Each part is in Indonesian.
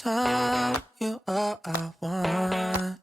tell you all I want.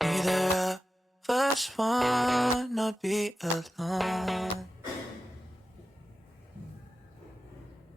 Neither of us wanna be alone.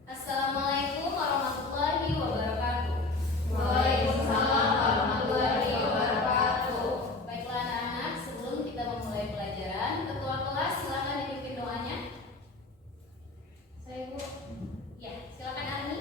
Assalamualaikum warahmatullahi wabarakatuh. Waalaikumsalam warahmatullahi wabarakatuh. Baiklah anak-anak, sebelum kita memulai pelajaran, ketua kelas silakan dipimpin doanya. Saya Bu. Ya, silakan Arni.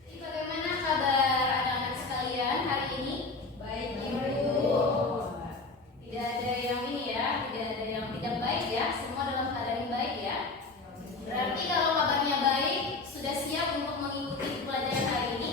Jadi bagaimana kabar anak-anak sekalian hari ini? Baik, Ibu. Tidak ada yang ini ya, tidak ada yang tidak baik ya. Semua dalam keadaan yang baik ya. Berarti kalau kabarnya baik, sudah siap untuk mengikuti pelajaran hari ini?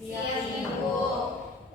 Siap, Ibu.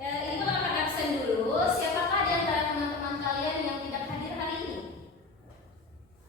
Ya, Ibu akan absen dulu. Siapakah di antara teman-teman kalian yang tidak hadir hari ini?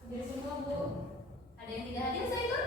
Hadir semua, Bu. Ada yang tidak hadir, saya ikut?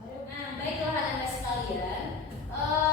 Ayo. Nah, baiklah anak-anak sekalian.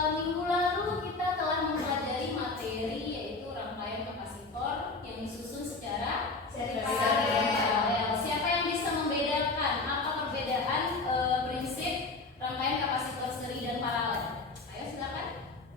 Minggu lalu kita telah mempelajari materi yaitu rangkaian kapasitor yang disusun secara Seri paralel. Siapa yang bisa membedakan apa perbedaan prinsip rangkaian kapasitor seri dan paralel? Ayo silakan.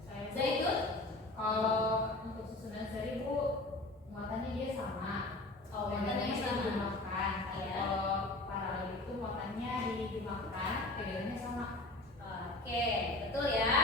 Saya ikut. Kalau untuk susunan seri, Bu, muatannya dia sama. Oh, muatannya sama. Dimakan. Iya. Kalau paralel itu muatannya dimakan, pegangannya sama. Oke, betul ya.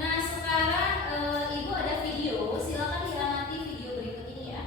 Nah, sekarang Ibu ada video. Silakan diamati video berikut ini ya.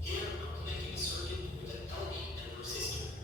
Here I'm connecting a circuit with an LED and a resistor.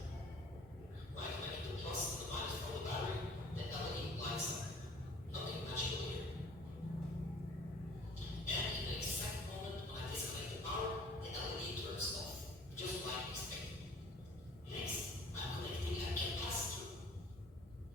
When I connect the plus and the minus from the battery, the LED lights up. Nothing magical here. And in the exact moment when I disconnect the power, the LED turns off, just like expected. Next, I'm connecting a capacitor.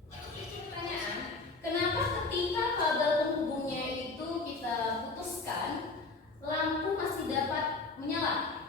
I connected Pertanyaan, kenapa ketika kabel penghubungnya itu kita putuskan, lampu masih dapat menyala?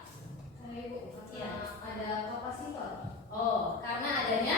Saya, Bu, karena Iya. ada kapasitor. Oh, karena adanya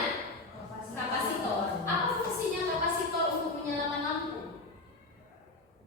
kapasitor. Apa fungsinya kapasitor untuk menyalakan lampu?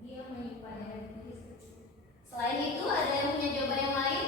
Dia menyimpan energi listrik. Selain itu, ada yang punya jawaban yang lain?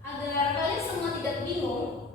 Agar kalian semua tidak bingung,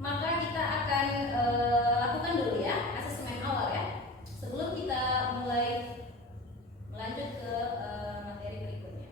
maka kita akan lakukan dulu ya asesmen awal ya. Sebelum kita mulai melanjut ke materi berikutnya.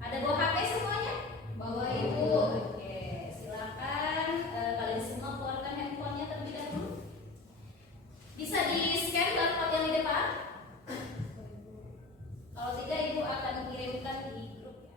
Ada bawa HP semuanya? Bawa, Ibu. Oke, silakan kalian semua keluarkan handphonenya terlebih dahulu. Bisa di-scan barcode yang di depan? Kalau tidak, Ibu akan kirimkan di grup ya.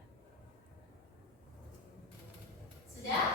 Sudah?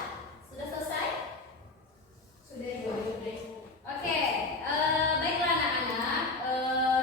Sudah selesai? Sudah, Ibu. Oke, baiklah anak-anak.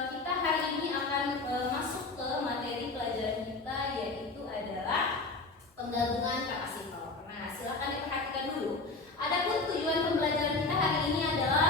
Kita hari ini akan masuk ke materi pelajaran kita yaitu adalah penggabungan kapasitor. Nah, silakan diperhatikan dulu. Adapun tujuan pembelajaran kita hari ini adalah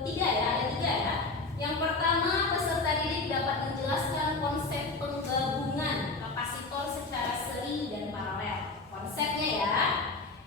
tiga ya, ada tiga ya. Yang pertama, peserta didik dapat menjelaskan konsep penggabungan kapasitor secara seri dan paralel. Konsepnya ya.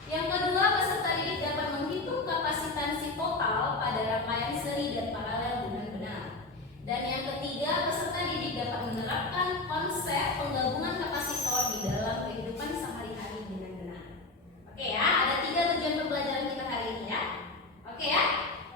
Yang kedua, peserta didik dapat menghitung kapasitansi total pada rangkaian seri dan paralel dengan benar. Dan yang ketiga, peserta didik dapat menerapkan konsep penggabungan kapasitor di dalam kehidupan sehari-hari dengan benar. Oke ya, ada tiga tujuan pembelajaran kita hari ini ya. Oke ya.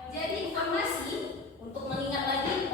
Jadi informasi untuk mengingat lagi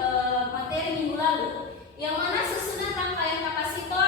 materi minggu lalu, yang mana susunan rangkaian kapasitor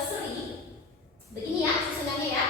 seri begini ya susunannya ya.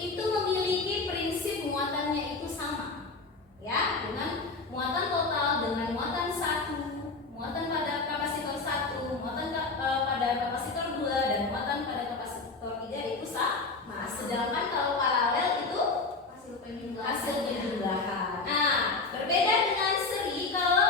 Itu memiliki prinsip muatannya itu sama ya, dengan muatan total, dengan muatan 1, muatan pada kapasitor 1, muatan pada kapasitor 2, dan muatan pada kapasitor 3 itu sama. Sedangkan kalau paralel itu hasil penjumlahan. Nah, berbeda dengan seri, kalau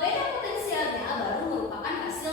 beda potensialnya baru merupakan hasil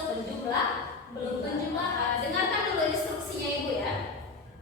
belum penjumlahan. Dengarkan dulu instruksinya Ibu ya.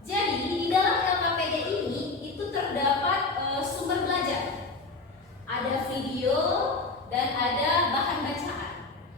Jadi di dalam LKPD ini itu terdapat sumber belajar, ada video dan ada bahan bacaan.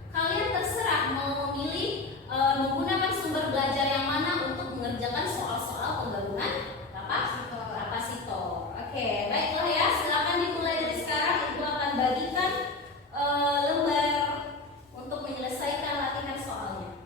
Kalian terserah mau memilih menggunakan sumber belajar yang mana untuk mengerjakan soal-soal penggabungan kapasitor. Oke, baiklah ya, silakan dimulai dari sekarang. Ibu akan bagikan lembar untuk menyelesaikan latihan soalnya.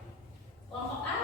Kelompok A,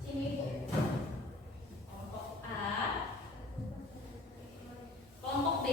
sini Bu. Kelompok A. Kelompok B,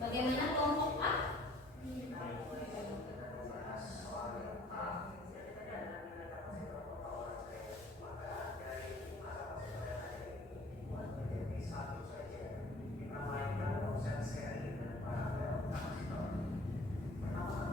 Bagaimana kelompok A?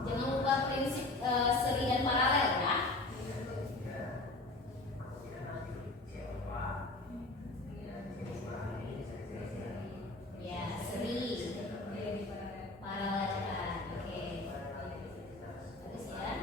Jangan lupa prinsip seri dan paralel ya. Ya, seri paralelkan. Oke. Bagus ya.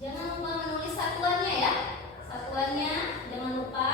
Jangan lupa menulis satuannya ya. Satuannya jangan lupa.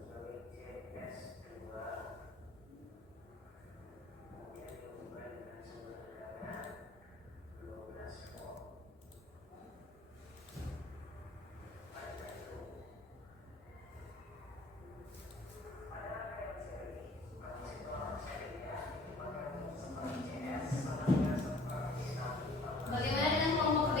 Bagaimana dengan kelompok B?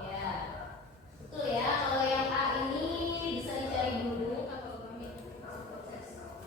Ya, betul ya. Kalau yang A ini bisa dicari dulu.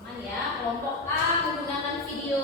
Aman ya. Kelompok A menggunakan video,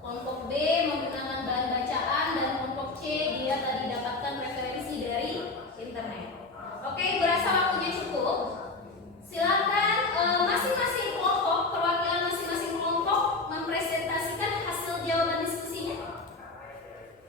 kelompok B menggunakan bahan bacaan, dan kelompok C dia tadi dapatkan referensi dari internet. Oke, berasa waktunya cukup. Silakan masing-masing kelompok, perwakilan masing-masing kelompok mempresentasikan hasil jawaban diskusinya.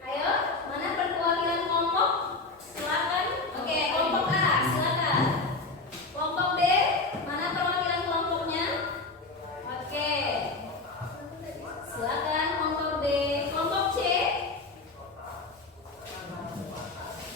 Ayo, mana perwakilan kelompok? Silakan. Oke, kelompok A, silakan. Kelompok B, mana perwakilan kelompoknya? Oke. Silakan kelompok B. Kelompok C.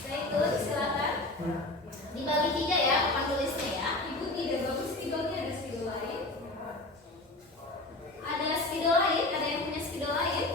Zaitun, silakan. Dibagi 3 ya, papan tulisnya ya. Ibu tidak bagus spidolnya, ada spidol lain. Ada spidol lain, ada yang punya spidol lain?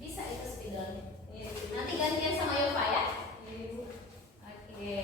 Bisa itu spidolnya. Nanti gantian sama Yova ya. Oke.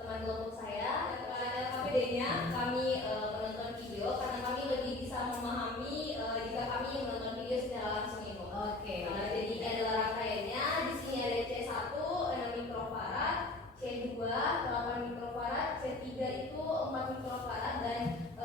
Teman kelompok saya, ada KPD-nya, kami menonton video karena kami lebih bisa memahami jika kami menonton video secara langsung itu. Oke. Jadi adalah rangkaiannya. Di sini ada C1 6 mikrofarad, C2 8 mikrofarad, C3 itu 4 mikrofarad, dan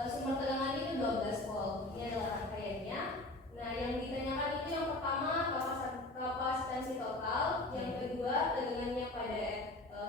sumber tegangan itu 12 volt. Ini adalah rangkaiannya. Nah, yang ditanyakan itu yang pertama kapasitansi total, yang kedua tegangannya pada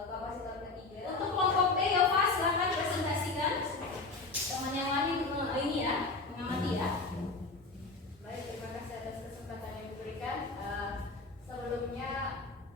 kapasitor ketiga. Untuk kelompok B, Yova silakan presentasikan. Teman yang lain ini ya, mengamati ya. Baik, terima kasih atas kesempatan yang diberikan. Sebelumnya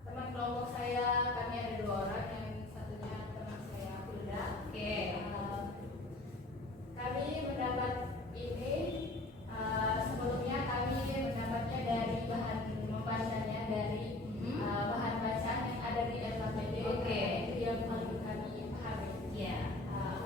teman kelompok saya, kami ada 2 orang, yang satunya teman saya Hilda. Oke. Kami mendapat ini sebelumnya kami mendapatnya dari bahan membacanya dari bahan bacaan yang ada di LKPD. Oke. Itu yang paling kami pahami. Ya.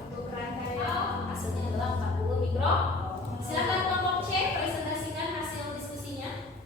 Untuk rangkaian Hasilnya adalah 40 mikro. Silakan kelompok C presentasikan hasil diskusinya.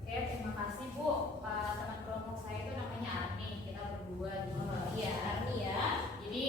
Oke, terima kasih Bu. Teman kelompok saya itu namanya Arni. Kita berdua di Iya, Arni ya. Jadi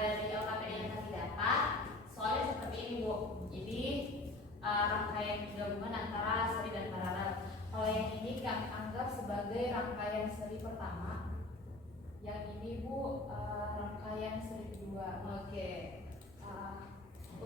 dari LKPD yang kami dapat, soalnya seperti ini Bu. Jadi rangkaian gabungan antara seri dan paralel. Kalau yang ini kami anggap sebagai rangkaian seri pertama. Yang ini Bu rangkaian seri kedua. Oke.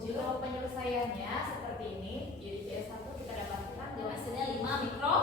Untuk penyelesaiannya seperti ini. Jadi CS1 kita dapatkan Dan hasilnya 5 mikro.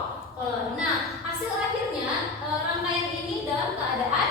Nah, hasil akhirnya rangkaian ini dalam keadaan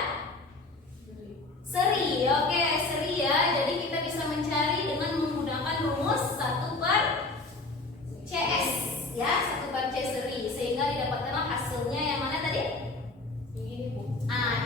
seri. Oke, seri ya. Jadi kita bisa mencari dengan menggunakan rumus 1 per CS ya, 1 per C seri, sehingga didapatkanlah hasilnya yang mana tadi? ini Bu.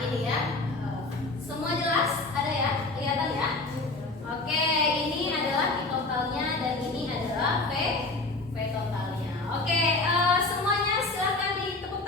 Ini ya. Semua jelas? Ada ya? Kelihatan ya? Oke, ini adalah V totalnya dan ini adalah V totalnya. Oke, semuanya silakan ditepuk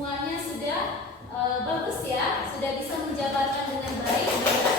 semuanya sudah bagus ya, sudah bisa menjabarkan dengan baik.